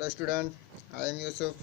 Hello student, I am Yusuf,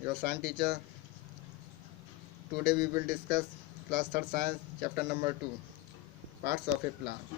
your science teacher. Today we will discuss class 3rd science chapter number 2 parts of a plant.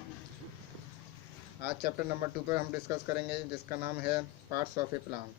आज chapter number 2 पर हम discuss करेंगे जिसका नाम है parts of A plant,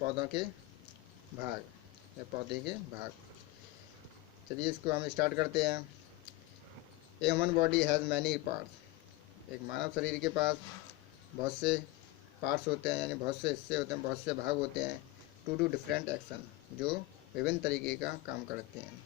पौधों के भाग या पौधे के भाग। चलिए इसको हम स्टार्ट करते हैं। A human body has many parts. एक मानव शरीर के पास बहुत से पार्ट्स होते हैं, यानी बहुत से हिस्से होते हैं, बहुत से भाग होते हैं। टू डू डिफरेंट एक्शन, जो विभिन्न तरीके का काम करते हैं,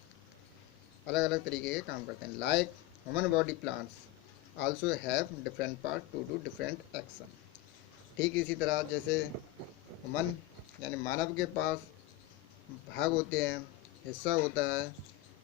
अलग अलग तरीके के काम करते हैं। Like human body plants also have different part two do different action. ठीक इसी तरह जैसे ह्यूमन यानी मानव के पास भाग होते हैं, हिस्सा होता है,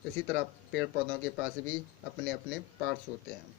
इसी तरह पेड़ पौधों के पास भी अपने अपने पार्ट्स होते हैं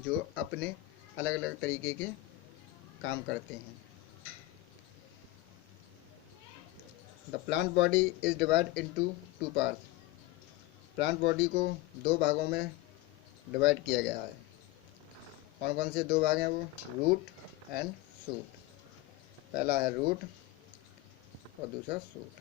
जो अपने अलग अलग तरीके के काम करते हैं। The plant body is divide into two parts. Plant body को दो भागों में डिवाइड किया गया है। कौन कौन से दो भाग हैं वो? Root and shoot. पहला है रूट और दूसरा शूट।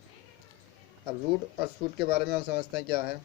अब रूट और शूट के बारे में हम समझते हैं क्या है।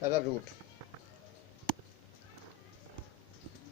पहला रूट।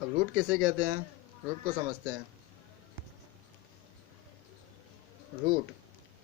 अब रूट किसे कहते हैं, रूट को समझते हैं।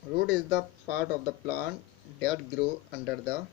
Root is the part of the plant that grow under the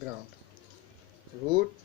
ground. Root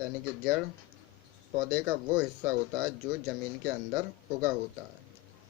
यानी कि जड़ पौधे का वो हिस्सा होता है जो ज़मीन के अंदर उगा होता है,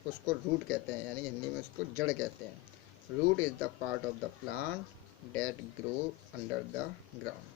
उसको रूट कहते हैं, यानी हिंदी में उसको जड़ कहते हैं। Root is the part of the plant that grow under the ground.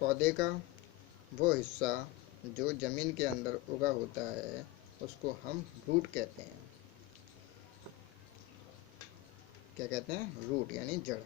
पौधे का वो हिस्सा जो ज़मीन के अंदर उगा होता है उसको हम रूट कहते हैं। क्या कहते हैं? रूट यानी जड़।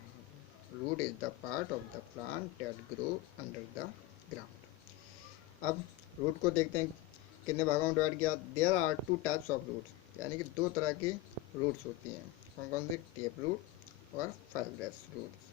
Root is the part of the plant that grow under the ground. अब रूट को देखते हैं कितने भागों में डिवाइड किया। There are two types of roots, यानी कि दो तरह की रूट्स होती हैं। कौन कौन सी? टेप रूट और फाइब्रस रूट्स।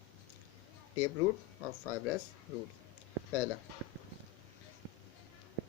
टेप रूट और फाइब्रस रूट्स। पहला,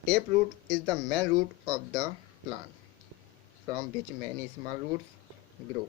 tap root is the main root of the plant from which many small roots grow.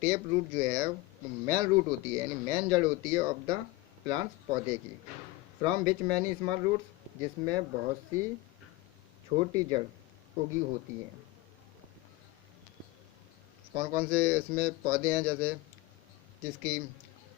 Tap root जो है वो मेन रूट होती है, यानी मेन जड़ होती है ऑफ द प्लांट्स, पौधे की। From which many small roots, जिसमें बहुत सी छोटी जड़ उगी होती हैं। कौन कौन से इसमें पौधे हैं जैसे जिसकी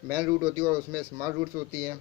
मेन रूट होती है और उसमें स्मॉल रूट्स होती हैं?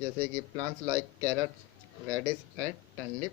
जैसे कि plants like carrot, radish and turnip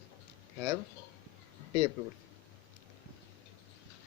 have tap roots.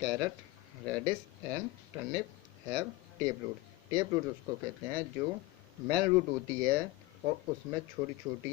Carrot, radish and turnip have tap root. Tap root उसको कहते हैं जो मेन रूट होती है और उसमें छोटी छोटी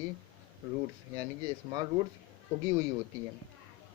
रूट्स यानी कि स्मॉल रूट्स उगी हुई होती हैं।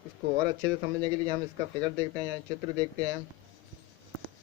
इसको और अच्छे से समझने के लिए हम इसका फिगर देखते हैं, यानी चित्र देखते हैं।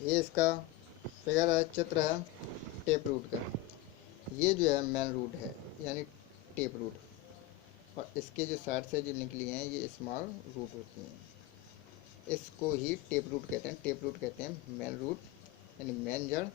ये इसका फिगर है, चित्र है टेप रूट का। ये जो है मेन रूट है यानी टेप रूट, और इसके जो साइड से जो निकली हैं ये स्मॉल रूट होती हैं। इसको ही टेप रूट कहते हैं। टेप रूट कहते हैं मेन रूट यानी मेन जड़,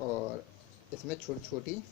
और इसमें छोटी छोटी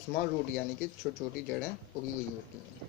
स्मॉल रूट यानी कि छोटी छोटी जड़ें उगी हुई होती हैं।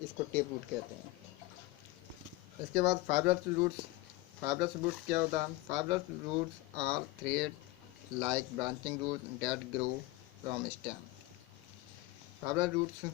इसको टेप रूट कहते हैं। इसके बाद फाइब्रस रूट्स। फाइब्रस रूट्स क्या होता है? Fibrous roots are thread like branching root that grow from stem. Fibrous roots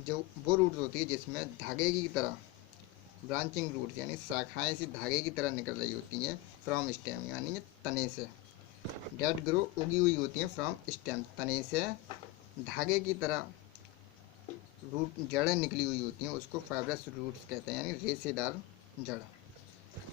जो वो रूट्स होती है जिसमें धागे की तरह ब्रांचिंग रूट्स यानी शाखाएं सी धागे की तरह निकल रही होती हैं फ्रॉम स्टेम यानी तने से। डेट ग्रो उगी हुई होती हैं फ्रॉम स्टेम, तने से धागे की तरह रूट जड़ें निकली हुई होती हैं, उसको फाइब्रस रूट्स कहते हैं, यानी रेशेदार जड़।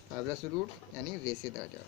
फाइब्रस रूट यानी रेशेदार जड़।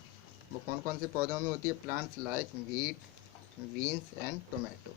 वो कौन कौन से पौधों में होती है? Plants like wheat, beans and tomato.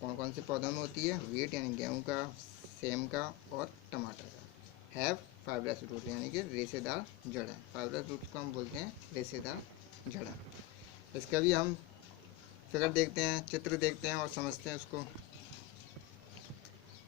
कौन कौन से पौधों में होती है? वीट यानी गेहूँ का, सेम का और टमाटर का। हैव फाइब्रस रूट यानी कि रेशेदार जड़ है। फाइब्रस रूट्स को हम बोलते हैं रेशेदार जड़। इसका भी हम फिगर देखते हैं, चित्र देखते हैं और समझते हैं उसको।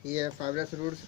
ये है फाइब्रस रूट्स,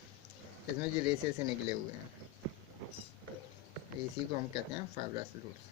इसमें जो रेशे से निकले हुए हैं, इसी को हम कहते हैं फाइब्रस रूट्स।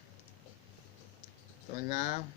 समझ में आया?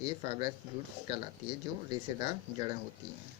ये फाइब्रस रूट्स कहलाती है जो रेशेदार जड़ें होती हैं।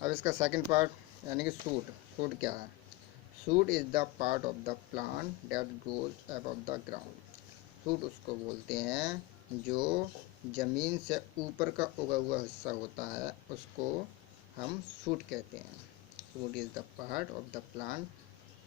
अब इसका सेकंड पार्ट यानी कि सूट। सूट क्या है? Suit is the part of the plant that grows above the ground. Suit उसको बोलते हैं जो ज़मीन से ऊपर का उगा हुआ हिस्सा होता है, उसको हम सूट कहते हैं। Shoot is the part of the plant,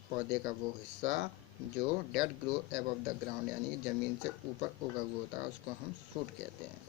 पौधे का वो हिस्सा जो that grow above the ground, यानी ज़मीन से ऊपर उगा हुआ होता है, उसको हम सूट कहते हैं।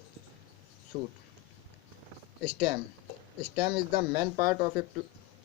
Suit. Stem. Stem is the main part of A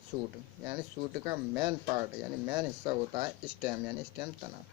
suit, यानी सूट का मेन पार्ट यानी मेन हिस्सा होता है स्टेम, यानी स्टेम तना,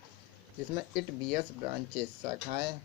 जिसमें इट बियर्स ब्रांचेस शाखाएँ,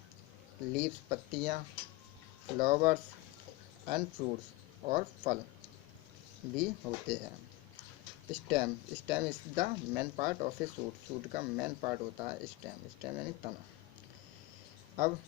लीव्स पत्तियाँ, फ्लावर्स एंड फ्रूट्स और फल भी होते हैं। Stem. Stem is the main part of A suit. Suit का मेन पार्ट होता है स्टेम। स्टेम यानी तना। अब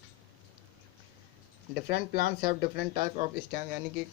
different plants have different type of stem, यानी कि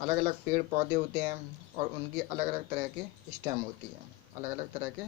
अलग अलग पेड़ पौधे होते हैं और उनकी अलग अलग तरह के स्टेम होती हैं, अलग अलग तरह के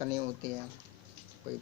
तने होती हैं। कोई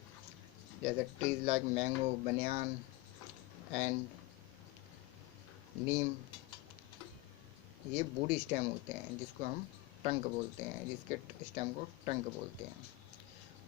जैसे ट्रीज लाइक मैंगो, बनियान एंड नीम, ये बूढ़ी स्टेम होते हैं जिसको हम ट्रंक बोलते हैं, जिसके स्टेम को ट्रंक बोलते हैं।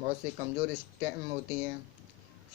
बहुत सी कमज़ोर स्टेम होती हैं,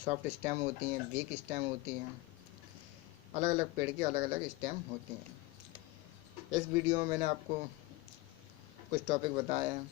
सॉफ्ट स्टेम होती हैं, वीक स्टेम होती हैं। अलग अलग पेड़ की अलग अलग स्टेम होती हैं। इस वीडियो में मैंने आपको कुछ टॉपिक बताए हैं।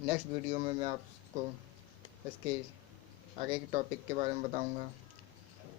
नेक्स्ट वीडियो में मैं आपको इसके आगे के टॉपिक के बारे में बताऊंगा।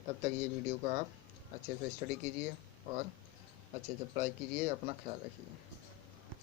तब तक ये वीडियो को आप अच्छे से स्टडी कीजिए और अच्छे से पढ़ाई कीजिए। अपना ख्याल रखिए।